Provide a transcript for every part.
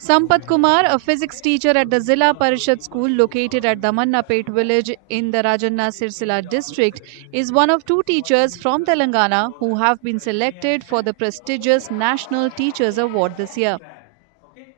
Sampath Kumar, a physics teacher at the Zilla Parishad School located at Damannapet village in the Rajanna Sirsila district, is one of two teachers from Telangana who have been selected for the prestigious National Teachers Award this year.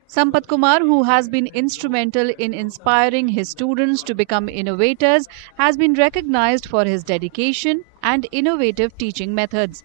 Sampath Kumar, who has been instrumental in inspiring his students to become innovators, has been recognized for his dedication and innovative teaching methods.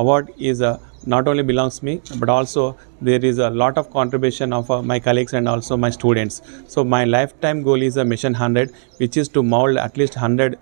Award is not only belongs me, but also there is a lot of contribution of my colleagues and also my students. So my lifetime goal is a Mission 100, which is to mold at least 100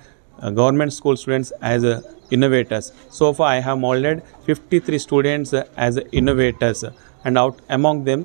government school students as innovators. So far I have molded 53 students as innovators, and out among them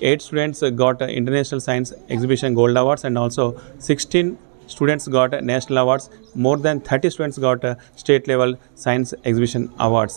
8 students got International Science Exhibition Gold Awards, and also 16 students got national awards. More than 30 students got state level science exhibition awards.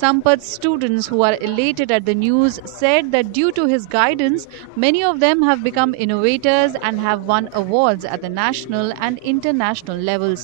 Sampath's students, who are elated at the news, said that due to his guidance, many of them have become innovators and have won awards at the national and international levels.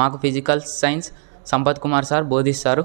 మాకు physical science Sampath Kumar సార్ బోధిస్తారు.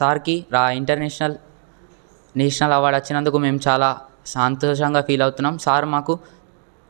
సార్కి national award వచ్చినందుకు మేము చాలా సంతోషంగా ఫీల్ అవుతున్నాం. సార్ మాకు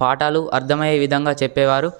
పాఠాలు అర్థమయ్యే విధంగా చెప్పేవారు.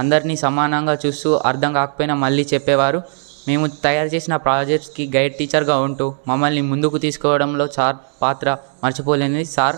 అందరినీ సమానంగా చూస్తూ అర్థం కాకపోయినా మళ్ళీ చెప్పేవారు. మేము తయారు చేసిన ప్రాజెక్ట్స్కి గైడ్ టీచర్గా ఉంటూ మమ్మల్ని ముందుకు తీసుకోవడంలో సార్ పాత్ర మర్చిపోలేనిది. సార్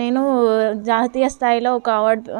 నేను జాతీయ స్థాయిలో ఒక అవార్డు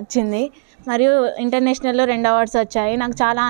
వచ్చింది, మరియు ఇంటర్నేషనల్లో 2 అవార్డ్స్ వచ్చాయి. నాకు చాలా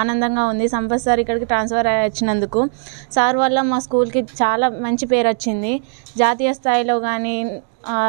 ఆనందంగా ఉంది. సంపత్ సార్ ఇక్కడికి ట్రాన్స్ఫర్ వచ్చినందుకు. సార్ వల్ల మా స్కూల్కి చాలా మంచి పేరు వచ్చింది. జాతీయ స్థాయిలో కానీ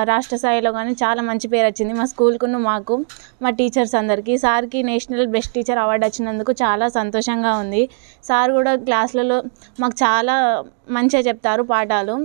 రాష్ట్ర స్థాయిలో కానీ చాలా మంచి పేరు వచ్చింది మా స్కూల్కును, మాకు, మా టీచర్స్ అందరికీ. సార్కి నేషనల్ బెస్ట్ టీచర్ అవార్డు వచ్చినందుకు చాలా సంతోషంగా ఉంది. సార్ కూడా క్లాసులలో మాకు చాలా మంచిగా చెప్తారు పాఠాలు.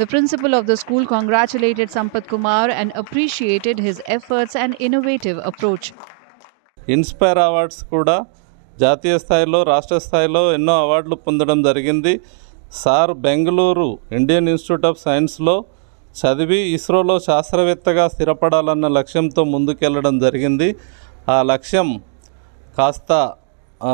The principal of the school congratulated Sampath Kumar and appreciated his efforts and innovative approach. Inspire awards కూడా జాతీయ స్థాయిలో రాష్ట్ర స్థాయిలో ఎన్నో అవార్డులు పొందడం జరిగింది. సార్ బెంగళూరు ఇండియన్ ఇన్స్టిట్యూట్ ఆఫ్ సైన్స్లో చదివి ఇస్రోలో శాస్త్రవేత్తగా స్థిరపడాలన్న లక్ష్యంతో ముందుకెళ్ళడం జరిగింది. ఆ లక్ష్యం కాస్త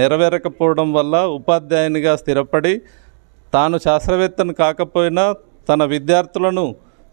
నెరవేరకపోవడం వల్ల ఉపాధ్యాయునిగా స్థిరపడి తాను శాస్త్రవేత్తను కాకపోయినా తన విద్యార్థులను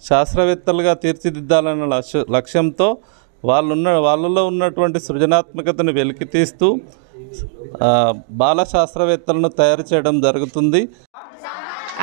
శాస్త్రవేత్తలుగా తీర్చిదిద్దాలన్న లక్ష్యంతో వాళ్ళలో ఉన్నటువంటి సృజనాత్మకతను వెలికితీస్తూ బాల శాస్త్రవేత్తలను తయారు చేయడం జరుగుతుంది.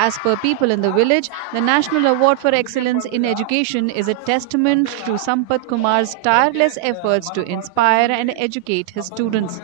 As per people in the village, the National Award for Excellence in Education is a testament to Sampath Kumar's tireless efforts to inspire and educate his students.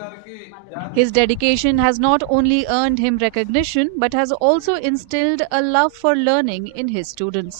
His dedication has not only earned him recognition but has also instilled a love for learning in his students.